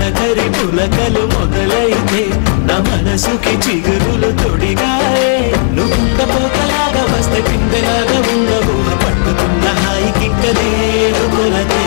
తొలకరి పులకలు మొదలైతే నా మనసుకి చిగురులు తొడిగాయే నువ్వు పోకలాగా వస్తే పిందెలాగా ఉండవు పట్టుకున్న హాయికింక నేను కొలతే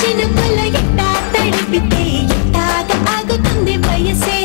చినుకులు ఎట్టా తడిపితే ఎట్టాగా ఆగుతుంది వయసే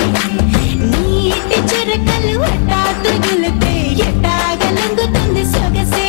నీటి చురకలు ఎట్టా తగిలితే ఎట్టాగా లొంగుతుంది సొగసే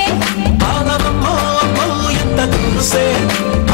ఆమమ్మో అమ్మో ఎంత తులుసే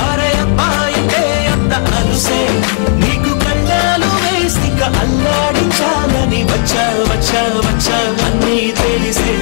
అరే అబ్బాయితే ఎంత అలుసే నీకు కళ్ళాలు వేసిక అల్లాడించాలని వచ్చా వచ్చా వచ్చా అన్నీ తెలిసే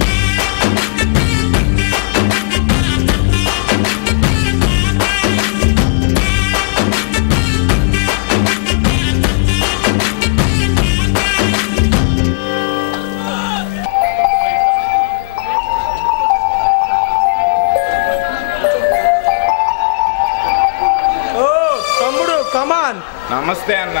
నమస్తే అన్న.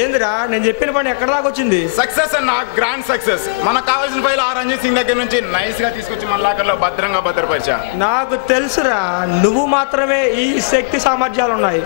ఏందిరా నేను చెప్పిన పని ఎక్కడ దాకా వచ్చింది? సక్సెస్ అన్న, గ్రాండ్ సక్సెస్. మనకు కావాల్సిన ఫైల్ రంజిత్ సింగ్ దగ్గర నుంచి నైస్ గా తీసుకొచ్చి మన లాకర్లో భద్రంగా భద్రపరిచా. నాకు తెలుసురా, నువ్వు మాత్రమే ఈ శక్తి సామర్థ్యాలు ఉన్నాయి,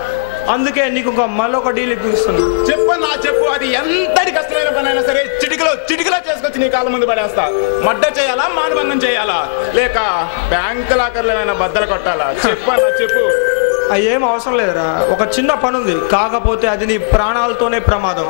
అందుకే నీకు మళ్ళొక డీల్ ఇప్పిస్తున్నా. చెప్పన్నా చెప్పు, అది ఎంతటి కష్టమైన పని అయినా సరే చిటికలో చేసుకొచ్చి నీ కాళ్ళ ముందు పడేస్తా. మర్డర్ చేయాలా, మానభంగం చేయాలా, లేక బ్యాంక్ లాకర్లో ఏమైనా బద్దలు కొట్టాలా? చెప్పన్నా చెప్పు. ఏం అవసరం లేదురా, ఒక చిన్న పని ఉంది, కాకపోతే అది నీ ప్రాణాలతోనే ప్రమాదం.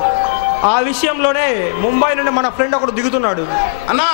ఆ విషయంలోనే ముంబై నుండి మన ఫ్రెండ్ ఒకడు దిగుతున్నాడు. అన్నా,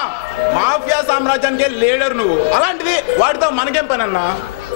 మాఫియా సామ్రాజ్యానికి లీడర్ నువ్వు, అలాంటిది వాడితో మనకేం పని అన్నా?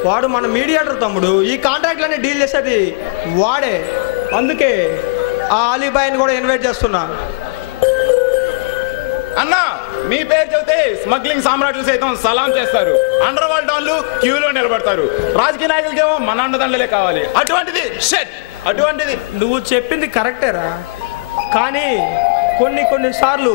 వాడు మన మీడియేటర్ తమ్ముడు, ఈ కాంట్రాక్ట్లన్నీ డీల్ చేసేది వాడే, అందుకే ఆ అలీబాయిని కూడా ఇన్వైట్ చేస్తున్నా. అన్నా, మీ పేరు చెబితే స్మగ్లింగ్ సామ్రాట్లు సైతం సలాం చేస్తారు, అండర్ వరల్డ్ వాళ్ళు క్యూలో నిలబడతారు, రాజకీయ నాయకులకేమో మన అండదండలే కావాలి. అటువంటిది నువ్వు చెప్పింది కరెక్టేరా, కానీ కొన్నిసార్లు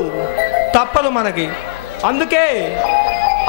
తప్పదు మనకి, అందుకే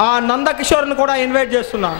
ఆ నందకిషోర్ని కూడా ఇన్వైట్ చేస్తున్నా.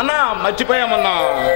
అన్న మర్చిపోయామన్నా,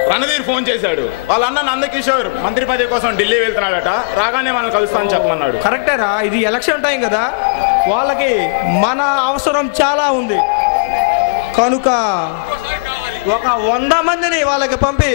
రణధీర్ ఫోన్ చేశాడు, వాళ్ళ అన్న నందకిషోర్ మంత్రి పదవి కోసం ఢిల్లీ వెళ్తున్నాడట, రాగానే మనల్ని కలుస్తానని చెప్పమన్నాడు. కరెక్టేరా, ఇది ఎలక్షన్ టైం కదా, వాళ్ళకి మన అవసరం చాలా ఉంది, కనుక ఒక 100 మందిని వాళ్ళకి పంపి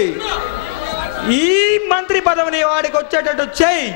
ఈ మంత్రి పదవిని వాడికి వచ్చేటట్టు చెయ్యి.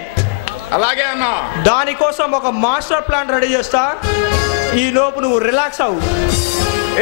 అలాగే అన్న. దానికోసం ఒక మాస్టర్ ప్లాన్ రెడీ చేస్తా, ఈ లోపు నువ్వు రిలాక్స్ అవ్వు.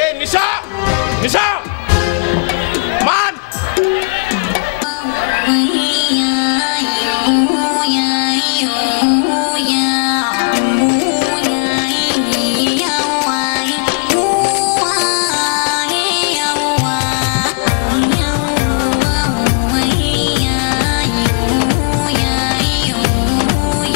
ఏ నిషా మాన్,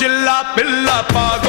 జిల్లా పిల్ల పాగ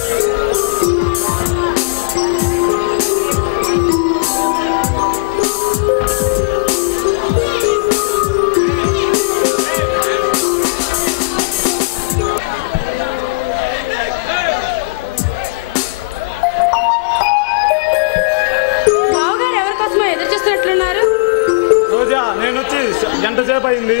ఎంతసేపు అయింది?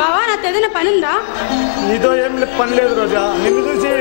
బావా నాతో ఏదైనా పని ఉందా? నీతో ఏం పని లేదు రోజా. నిన్ను చూసి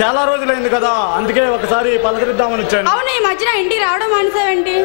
చాలా రోజులైంది కదా, అందుకే ఒకసారి పలకరిద్దామని వచ్చాను. అవును, ఈ మధ్యన ఇంటికి రావడం మానేసావేంటి?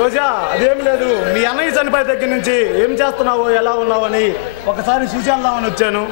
రోజా అదేం లేదు, మీ అన్నయ్య చనిపోయే దగ్గర నుంచి ఏం చేస్తున్నావో ఎలా ఉన్నావని ఒకసారి చూసి వెళ్దామని వచ్చాను.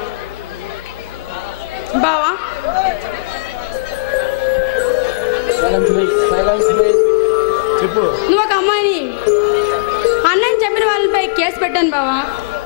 బావా చెప్పు. నువ్వు ఒక అమ్మాయిని అన్నయ్యని చంపిన వాళ్ళపై కేసు పెట్టాను బావా.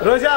రోజా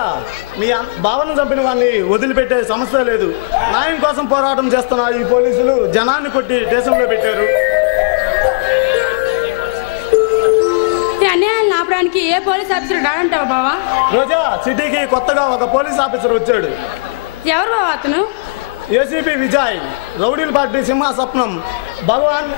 మీ భావన చంపిన వాడిని వదిలిపెట్టే సమస్య లేదు. న్యాయం కోసం పోరాటం చేస్తున్న ఈ పోలీసులు జనాన్ని కొట్టి దేశంలో పెట్టారు. ఈ అన్యాయాలను ఆపడానికి ఏ పోలీస్ ఆఫీసర్ రాడంటావు బావా? రోజా సిటీకి కొత్తగా ఒక పోలీస్ ఆఫీసర్ వచ్చాడు. ఎవరు బావా అతను? ఏసీపీ విజయ్. రౌడీల పార్టీ సింహ స్వప్నం భగవాన్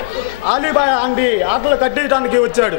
ఆలీబాయ్ ఆంటీ ఆటలు కట్టేయడానికి వచ్చాడు.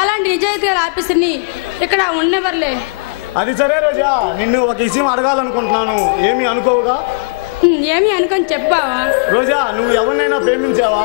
అలాంటి నిజాయితీ గల ఆఫీసర్ని ఇక్కడ ఉన్నవర్లే. అది సరే రోజా, నిన్ను ఒక విషయం అడగాలనుకుంటున్నాను, ఏమీ అనుకోవుగా? ఏమి అనుకొని చెప్పావా? రోజా నువ్వు ఎవరినైనా ప్రేమించావా?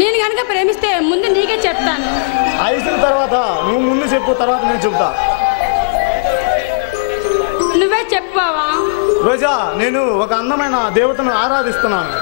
నేను కనుక ప్రేమిస్తే ముందు నీకే చెప్తాను. అయిన తర్వాత నువ్వు ముందు చెప్పు, తర్వాత నేను చెప్తా. నువ్వే చెప్పావా? రోజా నేను ఒక అందమైన దేవతను ఆరాధిస్తున్నాను.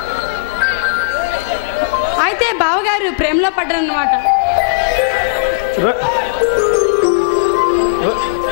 అయితే బావగారు ప్రేమలో పడ్డారన్నమాట.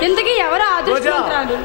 ఇంతకీ ఎవరో అదృష్టవంతురాలు?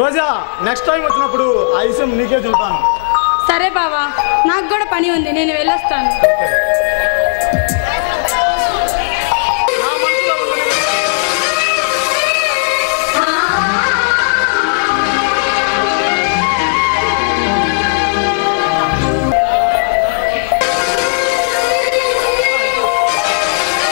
రోజా నెక్స్ట్ టైం వచ్చినప్పుడు ఆ విషయం నీకే చెబుతాను. సరే బావా, నాకు కూడా పని ఉంది, నేను వెళ్ళొస్తాను.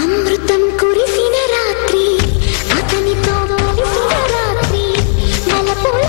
అమృతం కురిసిన రాత్రి అతనితో కలిసిన రాత్రి మలపుల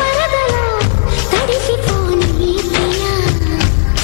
వరదలో తడిసిపోని ప్రియా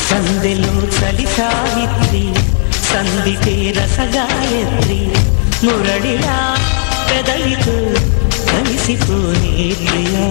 సందెలో చలి సావిత్రి సందితే రసగాయత్రి మురళిలా పెదలితో కలిసిపోని ప్రియా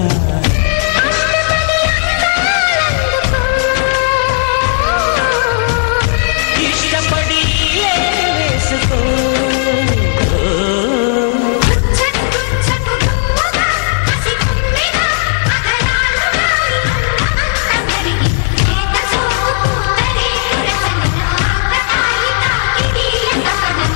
ఇష్టపడి వేసుకో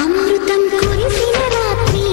అమృతం కురిసిన రాత్రి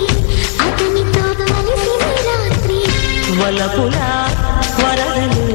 అతనితో కలిసిన రాత్రి వలపుల వరదలు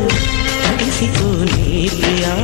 కలిసిపోని ప్రియా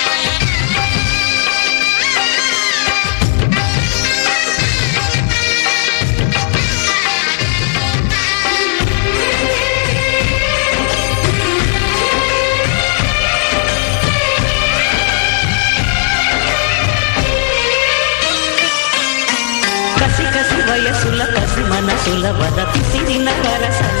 కసి కసి వయసుల కసి మనసుల వదతి సిరిన వరసల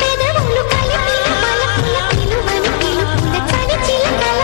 పెదవులు కలిపి మలపుల పిలువని పిలుపుల చలి చిలకల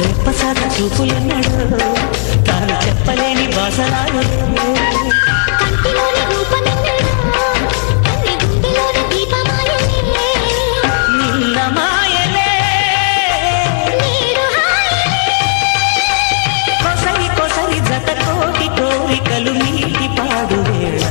రెప్పసాట చూపులెన్నడు తాను చెప్పలేని వాసనాలు కంటిలోని రూపమెన్నడో కన్ని గుండెలోని దీపమాయలే నిన్న మాయలే నీడు కొసరి కొసరి జత కోటి కోరికలు నీటి పాడు వేళ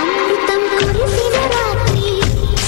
అమృతం కురిసిన రాత్రి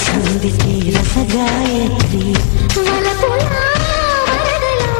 సందికి రసగాయత్రి వలపుల వరదలో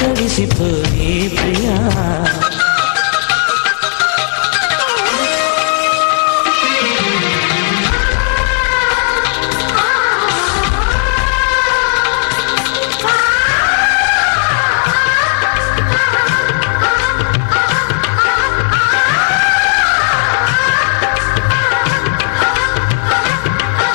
కలిసిపోయి ప్రియా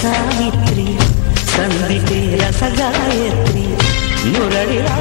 సావిత్రి సంధితే రసగాయత్రి మురళిరా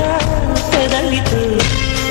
పెదవితో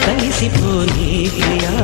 కలిసిపోని ప్రియా